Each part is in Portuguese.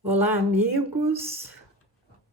Olá, amigos,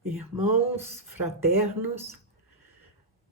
irmãos, fraternos,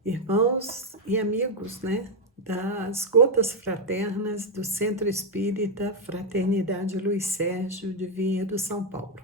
irmãos e amigos, né? Das Gotas Fraternas do Centro Espírita Fraternidade Luiz Sérgio de Vinhedo, São Paulo.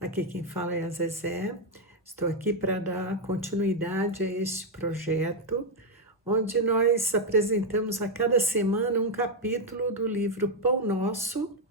Aqui quem fala é a Zezé. Estou aqui para dar continuidade a este projeto, onde nós apresentamos a cada semana um capítulo do livro Pão Nosso,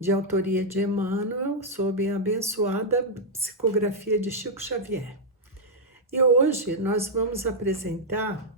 de autoria de Emmanuel, sob a abençoada psicografia de Chico Xavier. E hoje nós vamos apresentar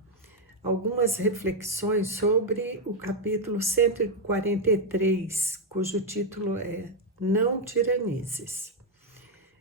algumas reflexões sobre o capítulo 143, cujo título é Não Tiranizes.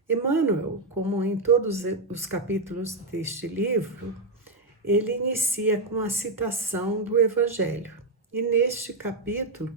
Emmanuel, como em todos os capítulos deste livro, ele inicia com a citação do Evangelho. E neste capítulo,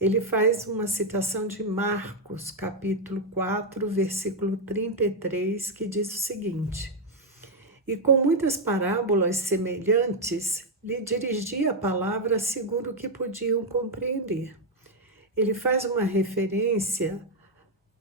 ele faz uma citação de Marcos, capítulo 4, versículo 33, que diz o seguinte: E com muitas parábolas semelhantes, lhe dirigia a palavra segundo o que podiam compreender. Ele faz uma referência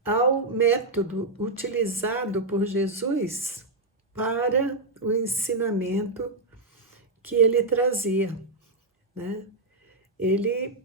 ao método utilizado por Jesus para o ensinamento que ele trazia, né? Ele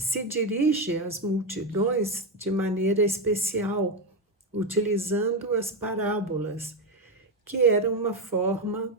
se dirige às multidões de maneira especial, utilizando as parábolas, que eram uma forma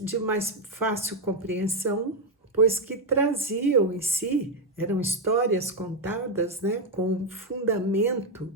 de mais fácil compreensão, pois que traziam em si, eram histórias contadas, né, com fundamento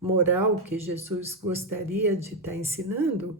moral que Jesus gostaria de estar ensinando,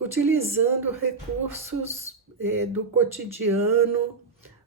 utilizando recursos do cotidiano,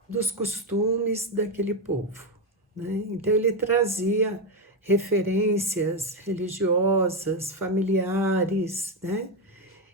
dos costumes daquele povo, né? Então ele trazia referências religiosas, familiares, né?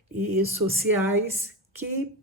E sociais que,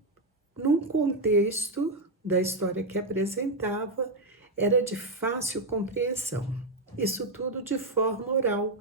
num contexto da história que apresentava, era de fácil compreensão. Isso tudo de forma oral,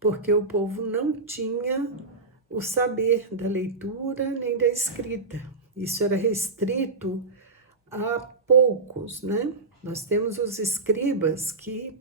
porque o povo não tinha o saber da leitura nem da escrita. Isso era restrito a poucos, né? Nós temos os escribas que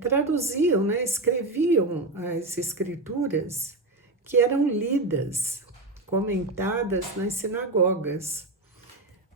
traduziam, né? Escreviam as escrituras que eram lidas, comentadas nas sinagogas,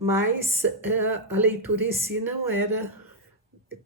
mas a leitura em si não era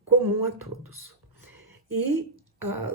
comum a todos. E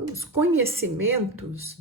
os conhecimentos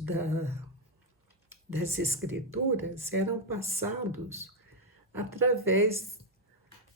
das escrituras eram passados através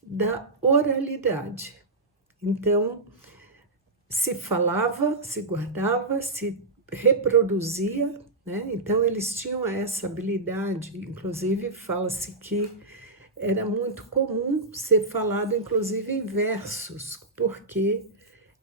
da oralidade. Então, se falava, se guardava, se reproduzia, né? Então, eles tinham essa habilidade. Inclusive, fala-se que era muito comum ser falado, inclusive, em versos, porque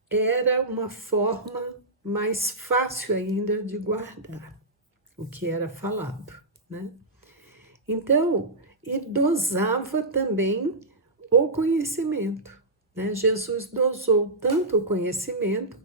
era uma forma mais fácil ainda de guardar o que era falado, né? Então, e dosava também o conhecimento, né? Jesus dosou tanto o conhecimento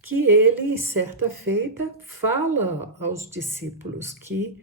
que ele, em certa feita, fala aos discípulos que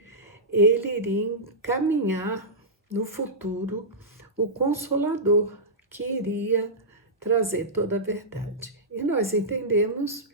ele iria encaminhar no futuro o Consolador, que iria trazer toda a verdade. E nós entendemos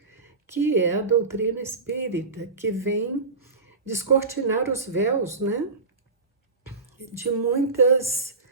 que é a doutrina espírita, que vem descortinar os véus, né, de muitas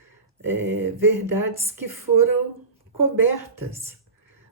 verdades que foram cobertas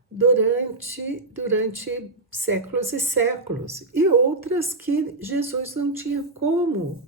durante séculos e séculos, e outras que Jesus não tinha como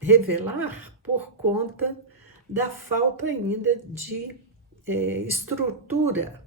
revelar por conta da falta ainda de estrutura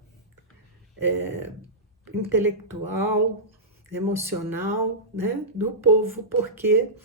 intelectual, emocional, né, do povo, porque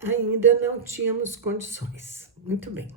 ainda não tínhamos condições. Muito bem.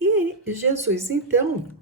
E Jesus, então,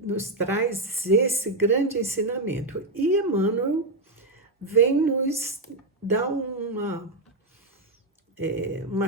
nos traz esse grande ensinamento. E Emmanuel vem nos dar uma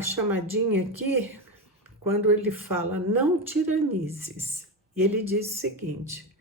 chamadinha aqui, quando ele fala, não tiranizes. E ele diz o seguinte: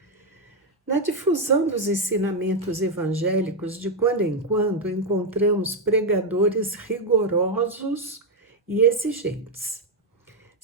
na difusão dos ensinamentos evangélicos, de quando em quando encontramos pregadores rigorosos e exigentes.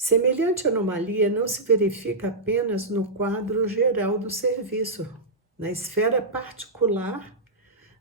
Semelhante anomalia não se verifica apenas no quadro geral do serviço, Na esfera particular,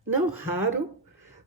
não raro,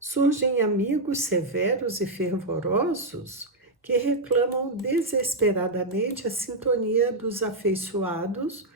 surgem amigos severos e fervorosos que reclamam desesperadamente a sintonia dos afeiçoados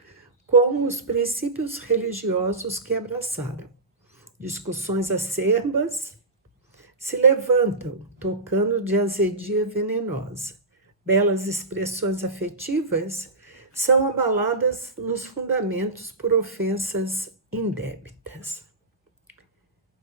com os princípios religiosos que abraçaram. Discussões acerbas se levantam, tocando de azedia venenosa. Belas expressões afetivas são abaladas nos fundamentos por ofensas indébitas.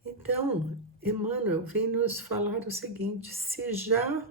Então, Emmanuel vem nos falar o seguinte: se já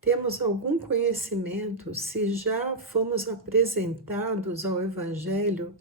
temos algum conhecimento, se já fomos apresentados ao Evangelho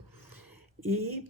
e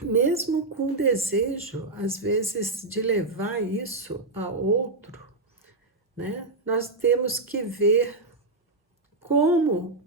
mesmo com o desejo, às vezes, de levar isso a outro, né? Nós temos que ver como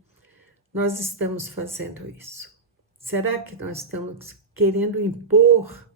nós estamos fazendo isso. Será que nós estamos querendo impor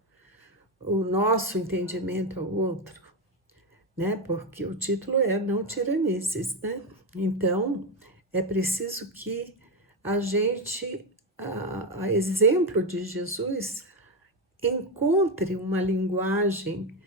o nosso entendimento ao outro? Né? Porque o título é Não Tiranizes, né? Então, é preciso que a gente, a exemplo de Jesus, encontre uma linguagem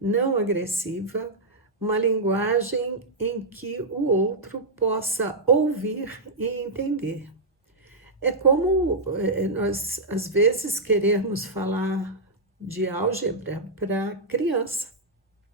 não agressiva, uma linguagem em que o outro possa ouvir e entender. É como nós, às vezes, queremos falar de álgebra para criança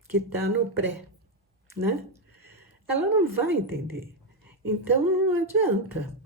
que está no pré, né? Ela não vai entender. Então, não adianta.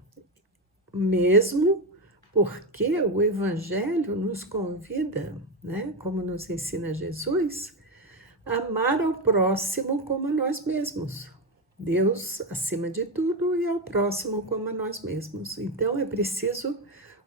Mesmo porque o Evangelho nos convida, né, como nos ensina Jesus, a amar ao próximo como a nós mesmos. Deus acima de tudo e ao próximo como a nós mesmos. Então é preciso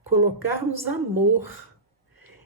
colocarmos amor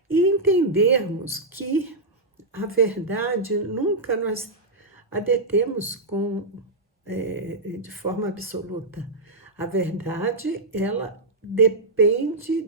e entendermos que a verdade nunca nós a detemos de forma absoluta. A verdade, ela depende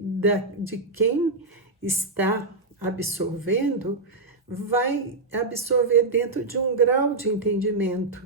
de quem está absorvendo, vai absorver dentro de um grau de entendimento.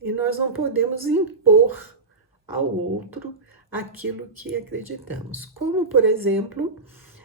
E nós não podemos impor ao outro aquilo que acreditamos. Como, por exemplo,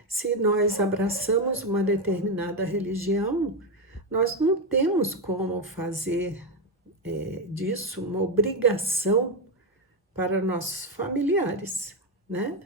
se nós abraçamos uma determinada religião, nós não temos como fazer disso uma obrigação para nossos familiares, né?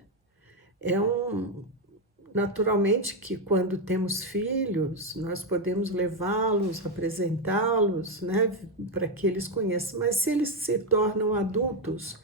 Naturalmente que quando temos filhos, nós podemos levá-los, apresentá-los, né, para que eles conheçam, mas se eles se tornam adultos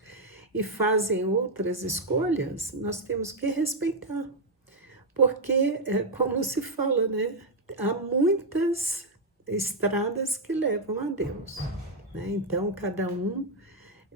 e fazem outras escolhas, nós temos que respeitar, porque, como se fala, né, há muitas estradas que levam a Deus, né? Então, cada um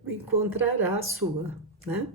encontrará a sua, né?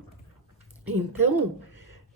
Então,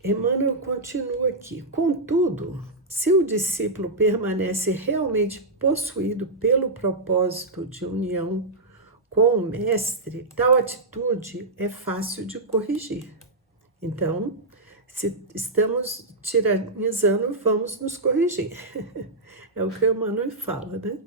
Emmanuel continua aqui. Contudo, se o discípulo permanece realmente possuído pelo propósito de união com o mestre, tal atitude é fácil de corrigir. Então, se estamos tiranizando, vamos nos corrigir. É o que o Emmanuel fala, né?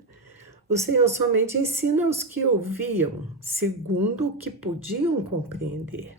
O Senhor somente ensina aos que ouviam, segundo o que podiam compreender.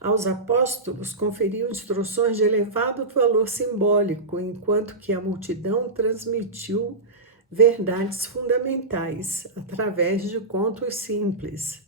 Aos apóstolos conferiu instruções de elevado valor simbólico, enquanto que a multidão transmitiu verdades fundamentais através de contos simples.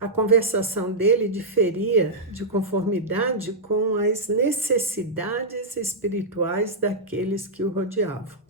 A conversação dele diferia de conformidade com as necessidades espirituais daqueles que o rodeavam.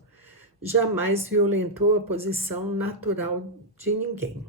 Jamais violentou a posição natural de ninguém.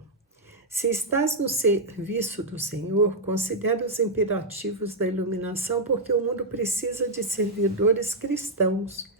Se estás no serviço do Senhor, considera os imperativos da iluminação, porque o mundo precisa de servidores cristãos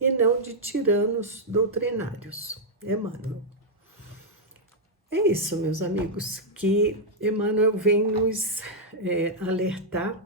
e não de tiranos doutrinários. Emmanuel. É isso, meus amigos, que Emmanuel vem nos alertar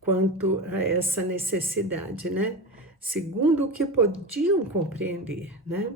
quanto a essa necessidade, né? Segundo o que podiam compreender, né?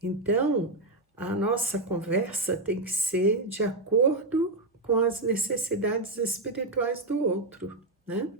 Então, a nossa conversa tem que ser de acordo com as necessidades espirituais do outro, né?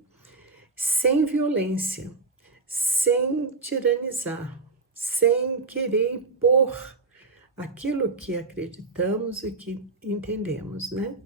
Sem violência, sem tiranizar, sem querer impor aquilo que acreditamos e que entendemos, né?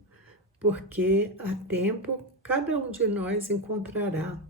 Porque a tempo cada um de nós encontrará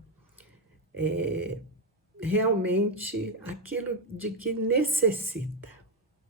realmente aquilo de que necessita,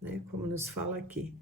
né? Como nos fala aqui.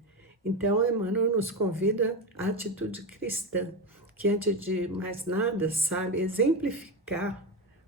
Então, Emmanuel nos convida à atitude cristã, que antes de mais nada sabe exemplificar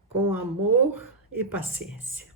com amor e paciência.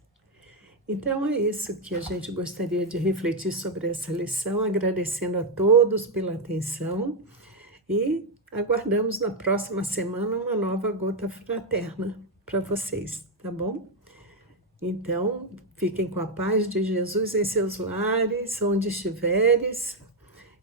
Então, é isso que a gente gostaria de refletir sobre essa lição, agradecendo a todos pela atenção e aguardamos na próxima semana uma nova gota fraterna para vocês, tá bom? Então, fiquem com a paz de Jesus em seus lares, onde estiveres.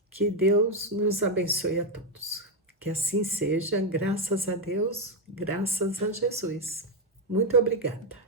Que Deus nos abençoe a todos. Que assim seja, graças a Deus, graças a Jesus. Muito obrigada.